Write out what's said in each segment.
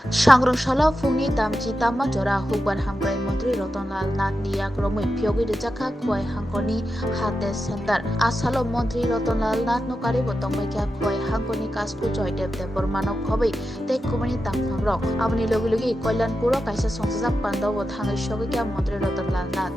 Sangroshala Fungni Damji Tama Jora Hugban Hamgrai Mantri Rotonlal Nath Niyak Romui Pyogi Jaka Khwai Hangkoni Hate Center Asalo Mantri Rotonlal Nath Nokari Botongmekya Khwai Hangkoni Kasku Joydev Debormanok Khobai Te Kumani Tamphang Rok Aboni Logi Logi Kolyanpuro Kaisa Songsajak Pandaw Thangai Shogikya Mantri Rotonlal Nath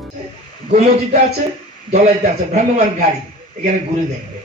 গোমতীতে আছে দলাইতে আছে ভ্রাম্যমান গাড়ি এখানে ঘুরে দেখবে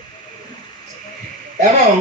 এবং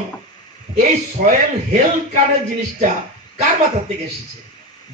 এই soil health কার্ডের জিনিসটা কার মাথা থেকে এসেছে?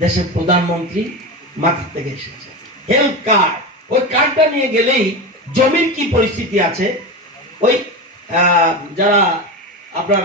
দেশের প্রধানমন্ত্রী মাথা থেকে এসেছে। হেলথ কার্ড, ওই কার্ডটা নিয়ে গেলেই জমির কি পরিস্থিতি আছে, ওই যারা আপনার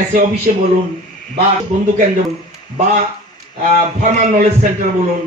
এসএ অফিসে বলুন বা বন্ধু কেন্দ্র বা ফার্মার নলেজ সেন্টার বলুন,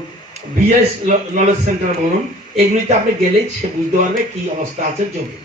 বিএস নলেজ সেন্টার বলুন, এগুলিতে আপনি গেলেই সে বুঝতে পারবে কি অবস্থা আছে জমি।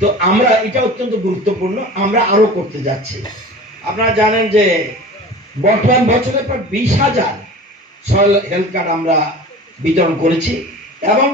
তো আমরা এটা অত্যন্ত গুরুত্বপূর্ণ, আমরা আরো করতে যাচ্ছি। আপনারা জানেন যে বর্তমান বছরে প্রায় 20,000 সয়েল হেলথ কার্ড আমরা বিতরণ করেছি এবং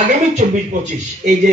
আগামী 24-25 এই যে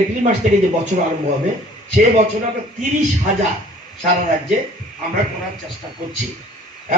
এপ্রিল মাস থেকে যে বছর আরম্ভ হবে সেই বছরে আমরা 30,000 সারা রাজ্যে আমরা করার চেষ্টা করছি।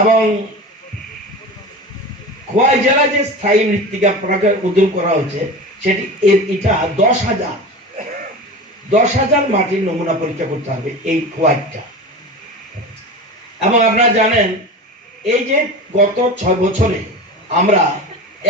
এবং খোয়াই জেলায় যে স্থায়ী মৃত্তিকা উদ্যোগ করা হচ্ছে সেটি এটা 10,000 মাটির নমুনা পরীক্ষা করতে হবে এই খোয়াইটা। এবং আপনারা জানেন এই যে গত 6 বছরে আমরা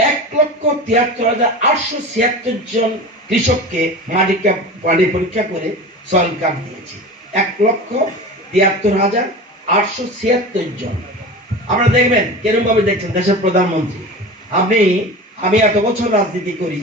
1,73,876 জন কৃষককে মাটি পরীক্ষা করে সয়েল কার্ড দিয়েছি। 1,73,876 জন। আপনারা দেখবেন কিরকম ভাবে দেখছেন দেশের প্রধানমন্ত্রী। আমি এত বছর রাজনীতি করি,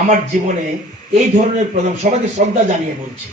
আমার জীবনে এই ধরনের প্রধান সবাইকে শ্রদ্ধা জানিয়ে বলছি।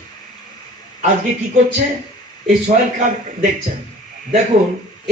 আজকে কি করছে এই সয়েল কার্ড দেখছেন। দেখুন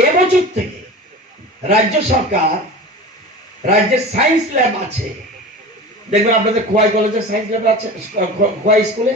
এবছর থেকে রাজ্য সরকার রাজ্যের সায়েন্স ল্যাব আছে, দেখবেন আপনাদের খোয়াই কলেজের সায়েন্স ল্যাব আছে, খোয়াই স্কুলে।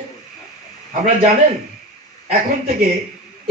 আপনারা জানেন এখন থেকে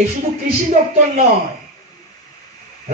এই শুধু কৃষি দপ্তর নয়,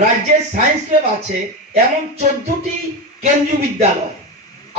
রাজ্যের সায়েন্স ল্যাব আছে এমন 14টি কেন্দ্রীয় বিদ্যালয়,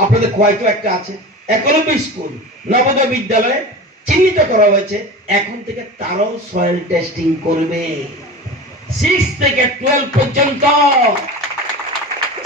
আপনাদের খোয়াইতেও একটা আছে, একলব্য স্কুল, নবোদয় বিদ্যালয়ে চিহ্নিত করা হয়েছে। এখন থেকে তারাও সয়েল টেস্টিং করবে 6 থেকে 12 পর্যন্ত।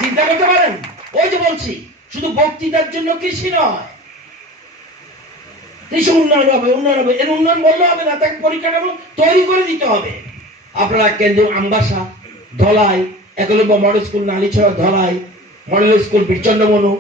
চিন্তা করতে পারেন? ওই যে বলছি শুধু বক্তৃতার জন্য কৃষি নয়, কৃষি উন্নয়ন হবে, এর উন্নয়ন বললে হবে না, তাকে পরিকাঠামো তৈরি করে দিতে হবে। আপনারা কেন্দ্রীয় Ambassa, Dhalai, Eklavya model school Nalichhara Dhalai, model school Birchandramanu,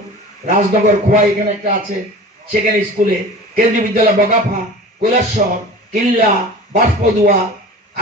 Rajnagar Khowai এখানে একটা আছে, সেখানে স্কুলে কেন্দ্রীয় বিদ্যালয় বগাফা, কৈলাসহর, কিল্লা, বাঁশপদুয়া,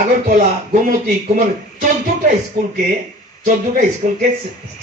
আগরতলা, গোমতী, কুমার 14টা স্কুলকে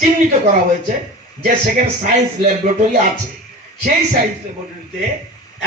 চিহ্নিত করা হয়েছে যে সেখানে সায়েন্স ল্যাবরেটরি আছে। সেই সায়েন্স ল্যাবরেটরিতে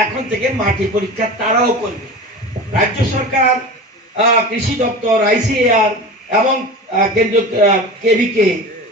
এখন থেকে মাটি পরীক্ষা তারাও করবে। রাজ্য সরকার, কৃষি দপ্তর, আইসিএআর এবং কেন্দ্রীয় কেভিকে,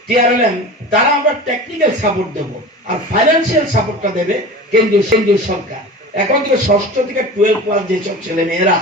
টিআরএলএম, তারা আমরা টেকনিক্যাল সাপোর্ট দেব আর ফাইন্যান্সিয়াল সাপোর্টটা দেবে কেন্দ্রীয় সরকার। এখন থেকে 6ষ্ঠ থেকে 12 ক্লাস যেসব ছেলে মেয়েরা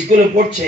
স্কুলে পড়ছে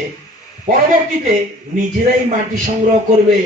পরবর্তীতে নিজেরাই মাটি সংগ্রহ করবে।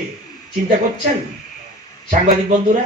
চিন্তা করছেন সাংবাদিক বন্ধুরা?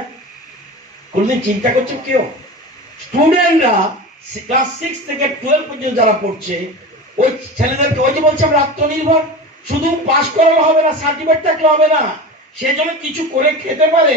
কোনদিন চিন্তা করছেন কেউ? স্টুডেন্টরা ক্লাস 6 থেকে 12 পর্যন্ত যারা পড়ছে ওই ছেলেদেরকে, ওই যে বলছে আমরা আত্মনির্ভর, শুধু পাস করালে হবে না, সার্টিফিকেট থাকলে হবে না, সেজন্য কিছু করে খেতে পারে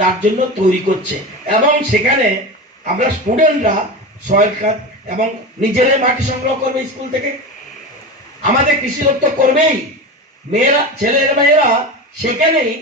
তার জন্য তৈরি করছে। এবং সেখানে আমরা স্টুডেন্টরা সয়েল কার্ড এবং নিজেরাই মাটি সংগ্রহ করবে স্কুল থেকে। আমাদের কৃষি দপ্তর করবেই, ছেলেমেয়েরা সেখানেই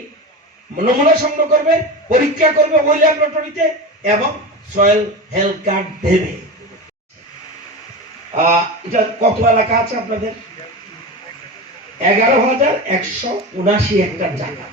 নমুনা সংগ্রহ করবে, পরীক্ষা করবে ওই ল্যাবরেটরিতে এবং সয়েল হেলথ কার্ড দেবে। এটা কত এলাকা আছে আপনাদের? 11,179 হেক্টর জায়গা।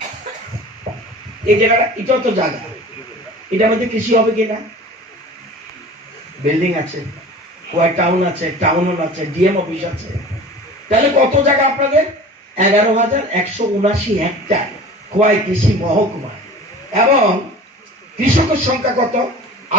এই জায়গাটা এটা তো জায়গা, এটার মধ্যে কৃষি হবে কিনা? বিল্ডিং আছে, খোয়াই টাউন আছে, টাউন হল আছে, ডিএম অফিস আছে, তাহলে কত জায়গা আপনাদের? 11,179 হেক্টর খোয়াই কৃষি মহকুমা। এবং কৃষকের সংখ্যা কত?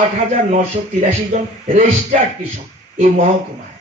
8,983 জন রেজিস্টার্ড কৃষক এই মহকুমায়,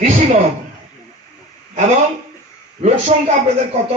কৃষি মহকুমায়। এবং লোক সংখ্যা আপনাদের কত?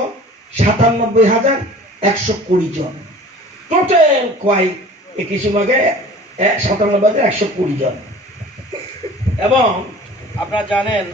97,120 জন। টোটাল খোয়াই এই কৃষি মহকুমায় 97,120 জন। এবং আপনারা জানেন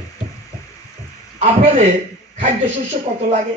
আপনাদের খাদ্যশস্য কত লাগে?